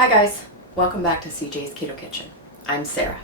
Hi guys, welcome back to Cjsketokitchen. I'm Sarah,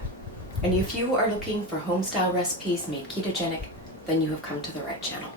and if you are looking for home-style recipes made ketogenic, then you have come to the right channel.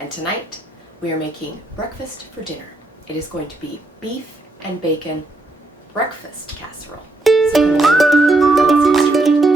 And tonight, we are making breakfast for dinner. It is going to be beef and bacon breakfast casserole. So come along and let's get started.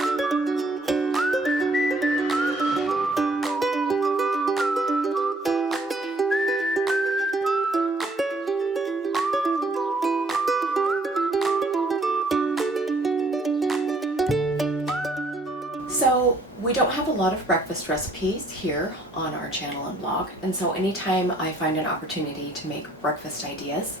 So we don't have a lot of breakfast recipes here on our channel and blog, and so anytime I find an opportunity to make breakfast ideas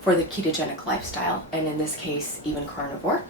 for the ketogenic lifestyle, and in this case even carnivore,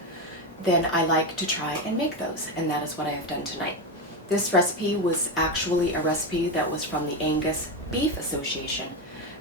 then I like to try and make those, and that is what I have done tonight. This recipe was actually a recipe that was from the Angus Beef Association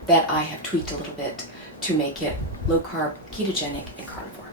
that I have tweaked a little bit to make it low carb, ketogenic, and carnivore.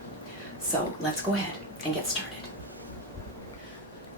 So let's go ahead and get started.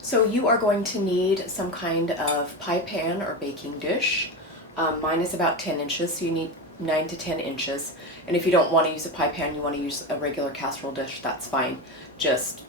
So you are going to need some kind of pie pan or baking dish. Mine is about 10 inches, so you need 9 to 10 inches. And if you don't want to use a pie pan, you want to use a regular casserole dish, that's fine. Just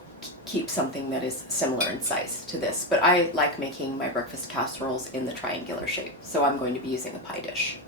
keep something that is similar in size to this. But I like making my breakfast casseroles in the triangular shape, so I'm going to be using a pie dish.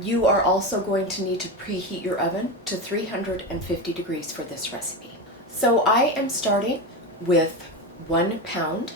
You are also going to need to preheat your oven to 350 degrees for this recipe. So I am starting with 1 pound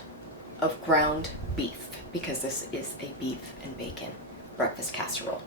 of ground beef, because this is a beef and bacon breakfast casserole.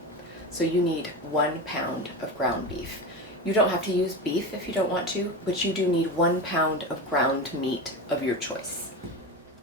So you need 1 pound of ground beef. You don't have to use beef if you don't want to, but you do need 1 pound of ground meat of your choice.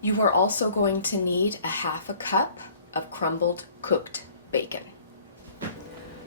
You are also going to need a half a cup of crumbled cooked bacon.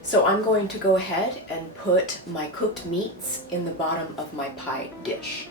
So I'm going to go ahead and put my cooked meats in the bottom of my pie dish.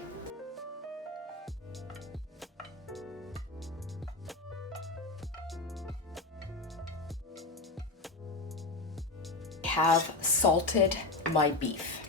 Have salted my beef.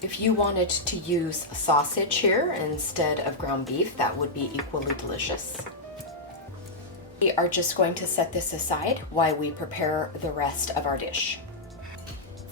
If you wanted to use sausage here instead of ground beef, that would be equally delicious. We are just going to set this aside while we prepare the rest of our dish.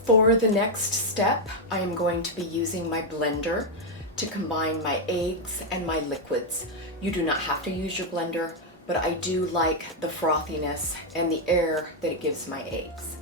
For the next step, I am going to be using my blender to combine my eggs and my liquids. You do not have to use your blender, but I do like the frothiness and the air that it gives my eggs.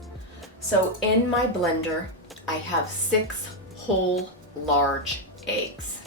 So in my blender, I have 6 whole large eggs.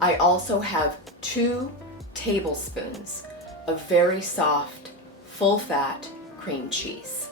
I also have 2 tablespoons of very soft, full-fat cream cheese.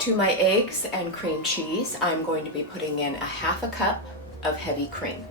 To my eggs and cream cheese, I'm going to be putting in a half a cup of heavy cream.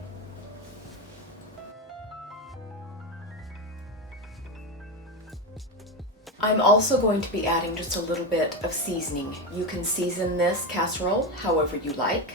I'm also going to be adding just a little bit of seasoning. You can season this casserole however you like.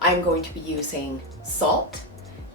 I'm going to be using salt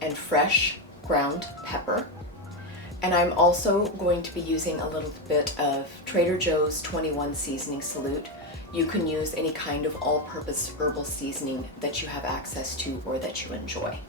and fresh ground pepper. And I'm also going to be using a little bit of Trader Joe's 21 seasoning salute. You can use any kind of all-purpose herbal seasoning that you have access to or that you enjoy.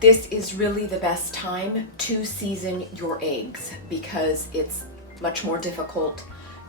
This is really the best time to season your eggs because it's much more difficult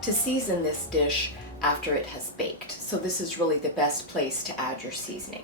to season this dish after it has baked. So this is really the best place to add your seasoning.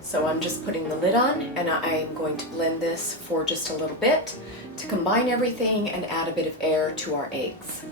So I'm just putting the lid on, and I'm going to blend this for just a little bit to combine everything and add a bit of air to our eggs.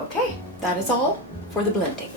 Okay, that is all for the blending.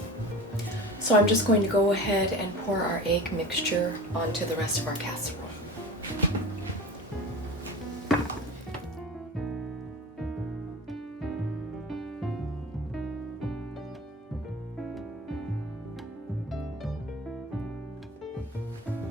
So I'm just going to go ahead and pour our egg mixture onto the rest of our casserole.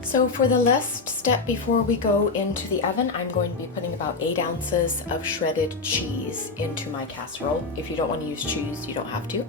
So for the last step before we go into the oven, I'm going to be putting about 8 ounces of shredded cheese into my casserole. If you don't want to use cheese, you don't have to.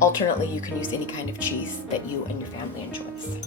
Alternately, you can use any kind of cheese that you and your family enjoys.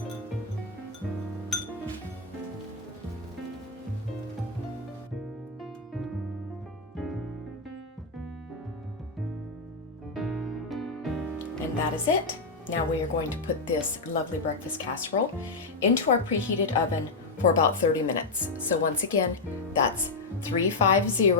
And that is it. Now we are going to put this lovely breakfast casserole into our preheated oven for about 30 minutes. So once again, that's 350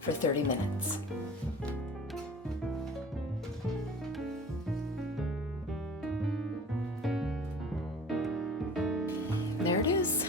for 30 minutes. There it is.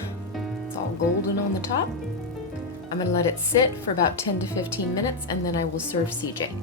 It's all golden on the top. I'm going to let it sit for about 10 to 15 minutes and then I will serve CJ.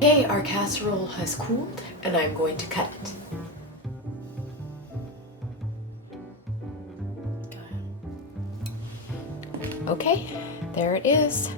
Okay, our casserole has cooled and I'm going to cut it. Okay, there it is.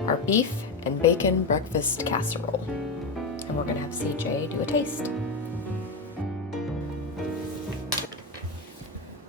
Our beef and bacon breakfast casserole. And we're gonna have CJ do a taste.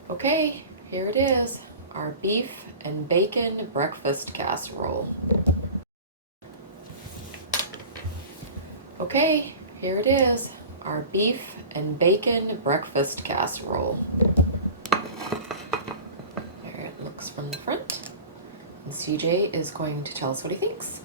Okay, here it is. Our beef and bacon breakfast casserole. Okay, here it is, our beef and bacon breakfast casserole. There it looks from the front. And CJ is going to tell us what he thinks.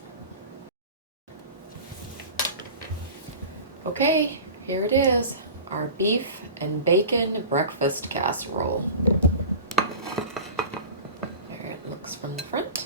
Okay, here it is, our beef and bacon breakfast casserole. There it looks from the front.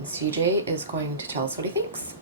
And CJ is going to tell us what he thinks.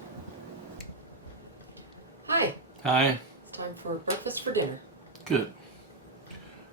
Hi. It's time for breakfast for dinner. Good.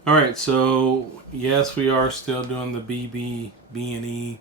All right, so yes, we are still doing the BBB&E.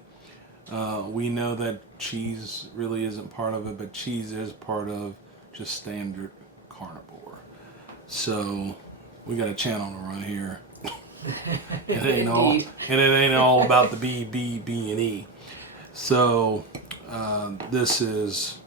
We know that cheese really isn't part of it, but cheese is part of just standard carnivore. So we got a channel to run here. It ain't all about the BBB&E. So this is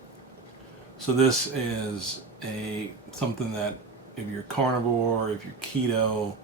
something that if you're carnivore, if you're keto,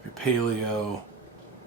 if you're paleo,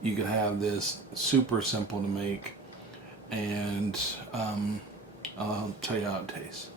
you could have this. Super simple to make, and I'll tell you how it tastes.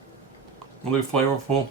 Really flavorful.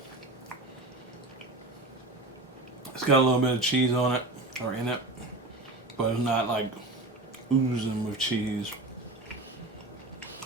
It's got a little bit of cheese on it, or in it, but it's not like oozing with cheese.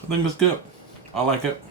I think it's good. I like it.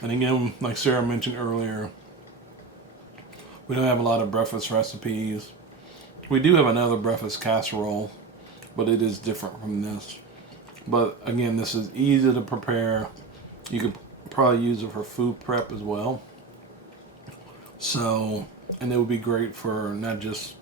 And again, like Sarah mentioned earlier, we don't have a lot of breakfast recipes. We do have another breakfast casserole, but it is different from this. But again, this is easy to prepare. You could probably use it for food prep as well. So, and it would be great for not just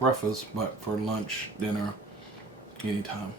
breakfast, but for lunch, dinner, anytime.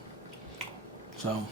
So,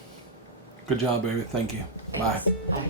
good job, baby. Thank you. Thanks. Bye. Bye.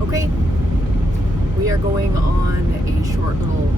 Okay, we are going on a short little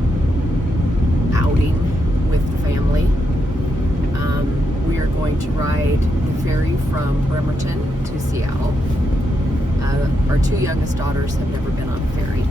outing with the family. We are going to ride the ferry from Bremerton to Seattle. Our 2 youngest daughters have never been on a ferry,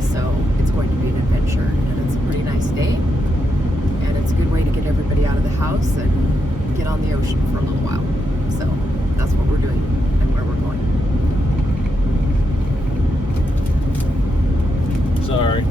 so it's going to be an adventure, and it's a pretty nice day, and it's a good way to get everybody out of the house and get on the ocean for a little while. So that's what we're doing and where we're going. Sorry.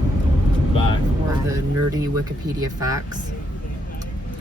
Bye. For the nerdy Wikipedia facts.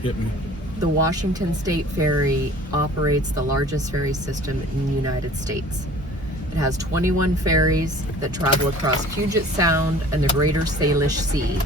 Hit me. The Washington State Ferry operates the largest ferry system in the United States. It has 21 ferries that travel across Puget Sound and the Greater Salish Sea,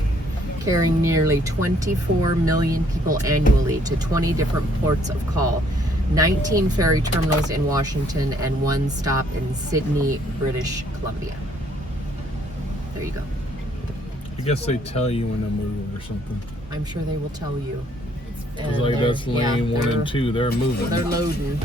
carrying nearly 24 million people annually to 20 different ports of call, 19 ferry terminals in Washington, and 1 stop in Sydney, British Columbia. There you go. I guess they tell you when they're moving or something. I'm sure they will tell you. It's like that's lane 1 and 2. They're moving. They're loading.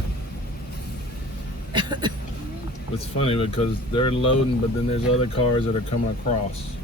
It's funny because they're loading, but then there's other cars that are coming across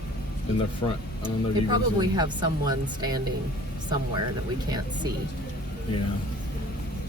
in the front. I don't know if They you can probably see. have someone standing somewhere that we can't see. Yeah.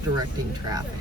directing traffic.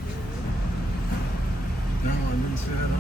No, I didn't see that.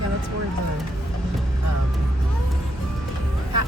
Yeah, that's where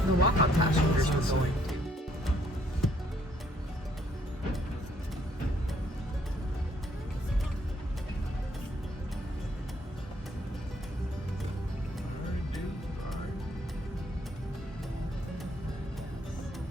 the walk-on passengers were going to.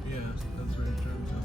Yes, that's where it turns out.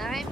All right.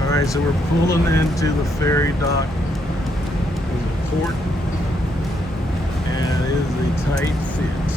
Alright, so we're pulling into the ferry dock. There's a port. And it is a tight fit.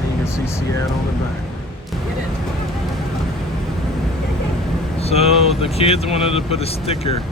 And you can see Seattle in the back. So the kids wanted to put a sticker.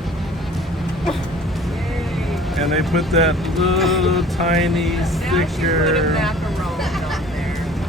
And they put that little tiny sticker.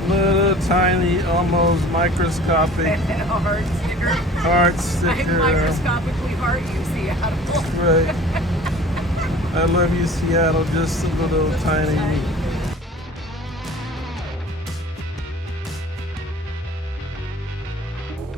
Little tiny, almost microscopic Heart sticker. heart sticker. Microscopically heart you see out of Right. I love you, Seattle. Just a little tiny